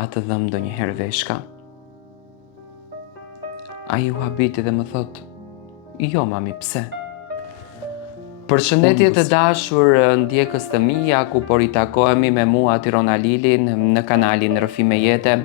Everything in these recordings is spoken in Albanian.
a të dhëm ndonjëherë veshka? Ai u habiti dhe më thot, jo mami, pse? Përshëndetje të dashur ndjekës të mia, ku po ritakohemi me mua Tirona Lilin në kanalin Rrëfime Jete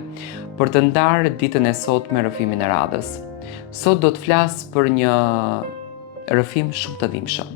për të ndarë ditën e sotme rrëfimin e radhës. Sot do të flas për një rrëfim shumë të dhimbshëm.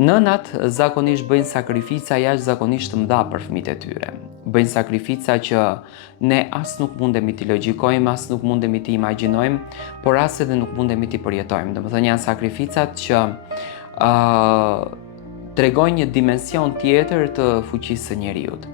Nënat zakonisht bëjnë sakrifica jashtëzakonisht të mëdha për fëmijët e tyre. Bëjnë sakrifica që ne as nuk mundemi t'i logjikojmë, as nuk mundemi t'i imagjinojmë, por as edhe nuk mundemi t'i përjetojmë. Domethënë janë sakrificat që tregojnë një dimension tjetër të fuqisë së njeriut.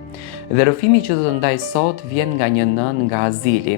Dhe rrëfimi që do të ndaj sot vjen nga një nën nga Azili,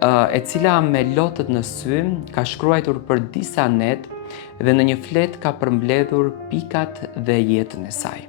e cila me lotët në sy ka shkruar për disa net dhe në një flet ka përmbledhur pikat dhe jetën e saj.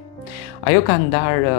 Ajo ka ndarë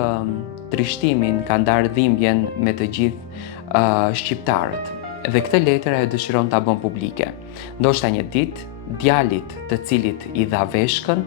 trishtimin, ka ndarë dhimbjen me të gjithë shqiptarët. Dhe këtë letër ajo dëshiron ta bën publike. Ndoshta një ditë djalit të cilit i dha veshkën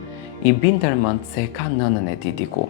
i bin tërmend se ka nënën e tij diku.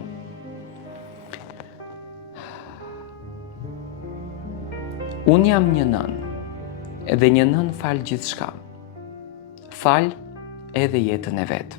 Unë jam një nën, dhe një nën fal gjithçka. Fal edhe jetën e vet.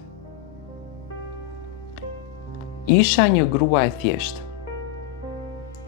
Isha një grua e thjeshtë.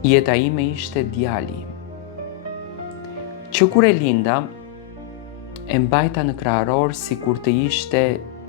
Jeta ime ishte djali im. Që kur e linda, e mbajta në krahëror si kur të ishte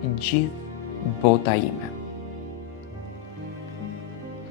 gjithë bota ime.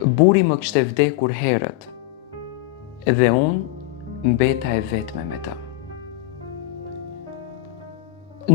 Buri më kishte vdekur herët dhe unë mbeta e vetme me të.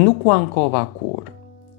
Nuk u ankova kur,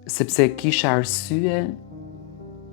sepse kisha arsye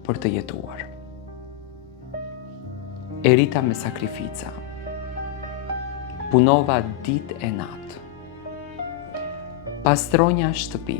për të jetuar. E rita me sakrifica. Punova ditë e natë. Pastronja shtëpi,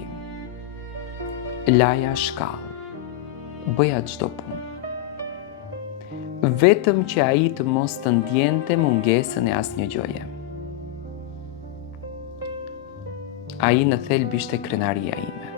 laja shkallë, bëja çdo punë. Vetëm që ai të mos të ndjente mungesën e asnjë gjëje. Ai në thelb ishte krenaria ime.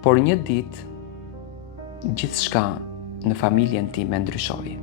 Por një ditë, gjithçka në familjen time ndryshoi.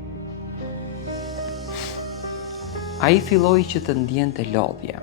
Ai filloi që të ndjente lodhje.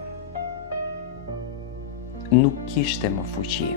Nuk kishte më fuqi.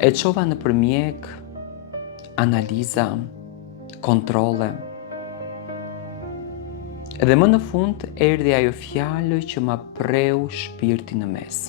E çova në përmjek, analiza, kontrole. Dhe më në fund erdhi ajo fjalë që ma preu shpirtin në mes.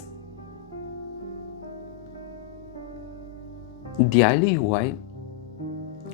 Djali juaj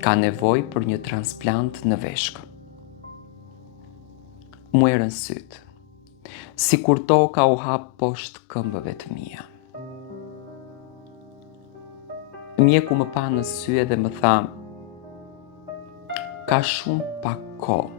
ka nevojë për një transplant në veshkë. Mu erën sytë, si kur toka u hap poshtë këmbëve të mia. Mjeku më pa në sy dhe më tha, ka shumë pak kohë.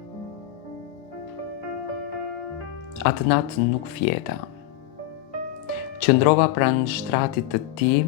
Atë natë nuk fjeta. Qëndrova pranë shtratit të tij,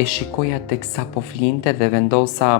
e shikoja teksa po flinte dhe vendosa,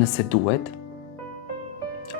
nëse duhet,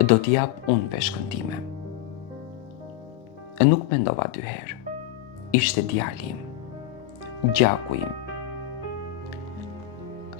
do t'i jap unë veshkën time. Nuk mendova dy herë. Ishte djali im, gjaku im.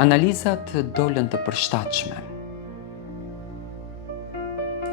Analizat dolën të përshtatshme.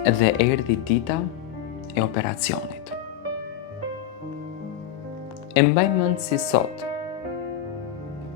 Dhe erdhi dita e operacionit. E mbaj mend si sot,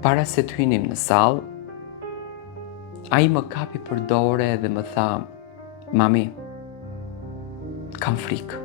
para se të hynim në sallë, ai më kapi për dorë dhe më tha, mami, kam frikë.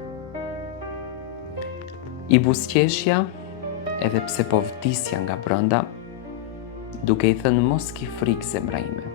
I busqeshja, edhe pse po vdisja nga brenda, duke i thënë mos ki frikë zemra ime.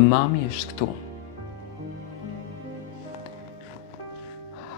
Mami është këtu.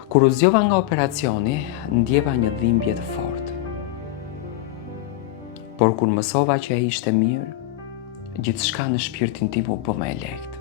Kur u zgjova nga operacioni, ndjeva një dhimbje të fortë. Por kur mësova që ai ishte mirë, gjithçka në shpirtin tim u bë më e lehtë.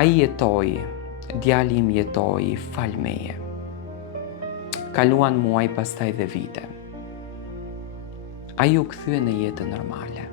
Ai jetoi, djali im jetoi fal meje. Kaluan muaj pastaj dhe vite. Ai u kthye në jetën normale.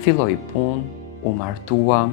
Filloi punë, u martua,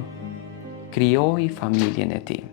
krijoi familjen e tij.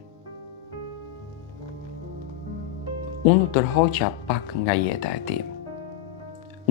Unë u tërhoqa pak nga jeta e tij.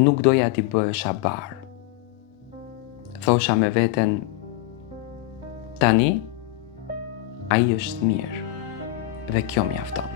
Nuk doja t'i bëhesha barë. thosha me veten, tani, ai është mirë dhe kjo mjafton.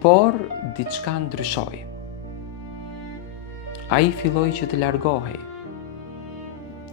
Por, diçka ndryshoi. Ai filloi që të largohej.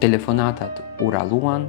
Telefonatat u ralluan,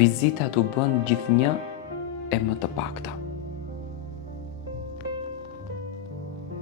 vizitat u bën gjithnjë e më të pakta.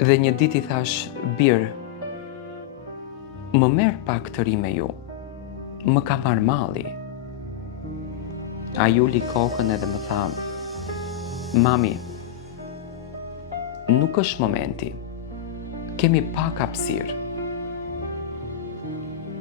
Dhe një ditë i thash, birë, më merr pak të ri me ju, më ka marr malli. Ai uli kokën edhe më tha, mami, nuk është momenti, kemi pak hapësirë.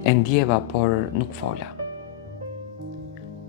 E ndjeva, por nuk fola.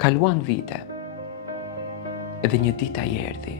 Kaluan vite, edhe një ditë ai erdhi.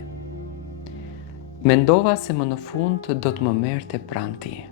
Mendova se më në fund do të më merrte pranë tij.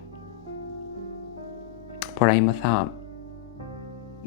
Por ai më tha,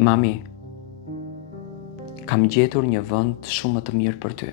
mami, kam gjetur një vend shumë më të mirë për ty.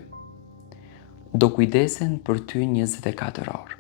Do kujdesen për ty 24 orë.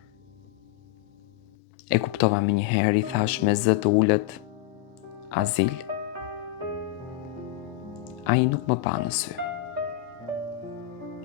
E kuptova me një herë, i thash me zë të ullët, azil. Ai nuk më pa në sy.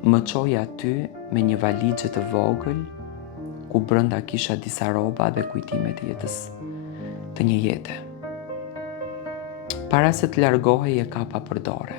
Më çoi aty me një valixhe të vogël, ku brenda kisha disa rroba dhe kujtime të jetës, të një jete. Para se të largohej e kapa për dorë.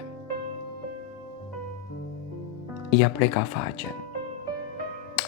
Ja preka faqen,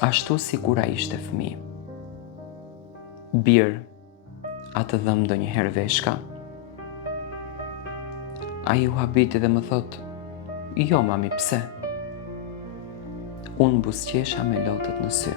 ashtu si kur ai ishte fëmijë. Birë, a të dhëm ndonjëherë veshka? Ai u habiti dhe më thot, jo mami, pse? Unë buzëqesha me lotët në sy,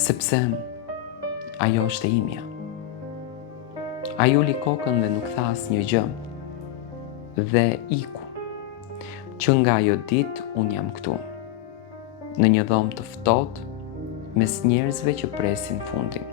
sepse ajo është e imja. Ai uli kokën dhe nuk tha asnjë gjë, dhe iku, që nga ajo ditë unë jam këtu, në një dhomë të ftohtë, mes njerëzve që presin fundin.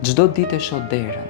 Çdo ditë e shoh derën,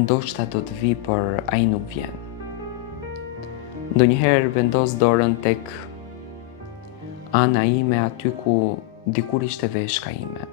ndoshta do të vi, por ai nuk vjen. Ndonjëherë vendos dorën tek ana ime, aty ku dikur ishte veshka ime,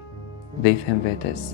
dhe i them vetes,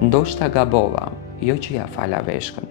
ndoshta gabova, jo që ja fala veshkën,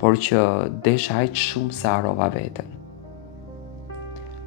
por që desha aq shumë se harrova veten.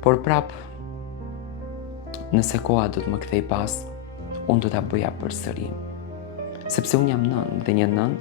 Por prap, nëse koha do të më kthej pas, unë do ta bëja përsëri. Sepse unë jam nën dhe një nën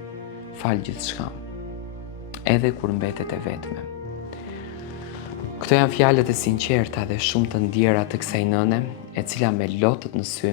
fal gjithçka, edhe kur mbetet e vetme. Këto janë fjalët e sinqerta dhe shumë të ndjera të kësaj nëne, e cila me lotët në sy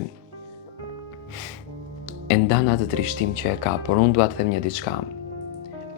e ndan atë trishtim që e ka, por unë dua të them një diçka.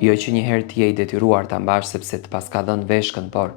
Jo që një herë ti je i detyruar ta mbash sepse të paska dhënë veshkën, por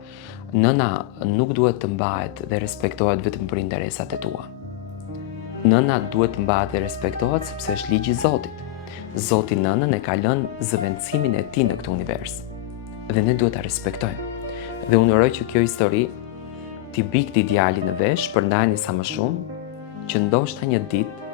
nëna nuk duhet të mbahet dhe respektohet vetëm për interesat e tua. Nëna duhet të mbahet dhe respektohet sepse është ligji i Zotit. Zoti nënën e ka lënë zëvendësimin e tij në këtë univers. Dhe ne duhet ta respektojmë. Dhe unë uroj që kjo histori t'i bikti djalin në vesh, përndajeni sa më shumë, që ndoshta një ditë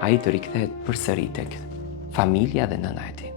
ai të rikthehet përsëri tek familja dhe nëna e tij.